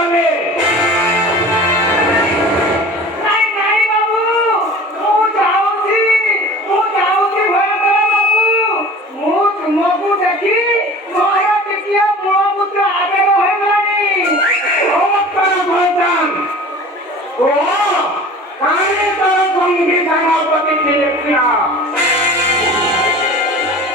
कले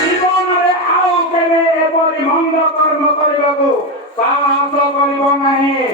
जीवन आउ केवे एपरी मंद कर्म करने को साहस करिब नहीं।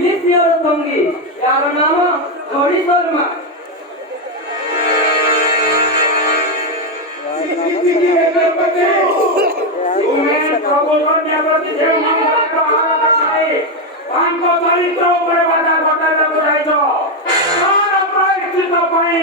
ମିଲିସିଆର ସଙ୍ଗୀ ୟାର ନାମ ଘଡ଼ି ଶର୍ମା। तुम्हें प्रभु प्रति देव मंगल आहार खाई तांको चरित्र उपरे बाधा घटाइले बुझाइछ तार प्रायश्चित ପାଇଁ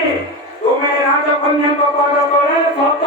ତୁମେ ରାଜକନ୍ୟାଙ୍କ ପଦ ତଳେ 7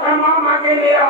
କ୍ଷମା ମାଗିନିଅ।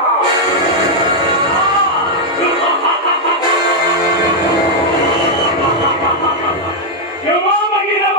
କ୍ଷମା ମାଗିନେବ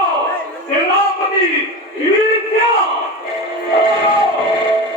ସେନାପତି ଈର୍ଷ୍ୟା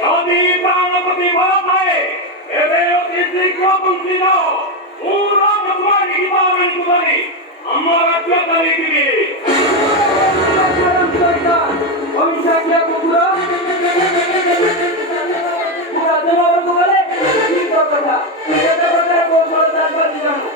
ଯଦି ପ୍ରାଣପତି ଭୟ ଥାଏ ଏବେ ଅତି ଶୀଘ୍ର ପହଞ୍ଚିଯାଅ। ମୁଁ ରାଜକୁମାରୀ ଗୀତାବେନୀକୁ ଧରି ଆମ ରାଜ୍ୟ ଚାଲିଯିବି। ଅଭିଶାଖ୍ୟା କୁକୁର ମୁଁ ରାଜଭବନକୁ ଗଲେ ଠିକ କଥା କେତେ ପ୍ରକାର କୌଶଳ ଚାଲିପାରି ଜାଣୁ।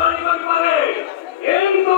ରାଜକୁମାରୀ କିନ୍ତୁ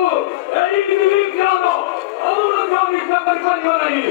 ଏଇ ବିଲିକ୍ଷଣ ଔରତ ମିଛ କରିପାରିବ ନାହିଁ।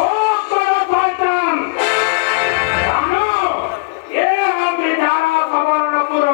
ଓ ବଡ଼ ଶୈତାନ ଜାଣ ଏ ହଉଛି ଧାରା ସବର୍ଣ୍ଣପୁର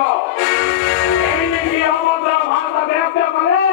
ଏମିତି ଅଭଦ୍ର ଭାଷା ବ୍ୟକ୍ତ କଲେ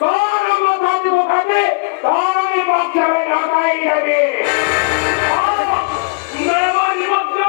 ତୋର ମଥାକୁ କାଟି ତୋରି ପକ୍ଷରେ ଲଗାଇ ଦେବି। ଦେବାନୀ ମଧ୍ୟ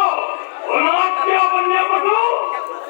ଅନାଟ୍ୟ ବନ୍ୟ ପଶୁ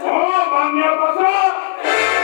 ଓ ବନ୍ୟ ପଶୁ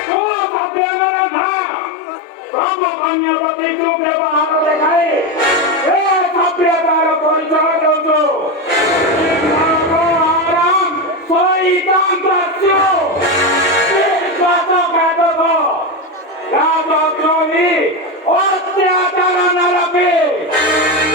ତୁ ସତ୍ୟର ଧା ପ୍ରଭୁ ବନ୍ୟ ପ୍ରତି ତୁ ବ୍ୟବହାର ଦେଖାଇ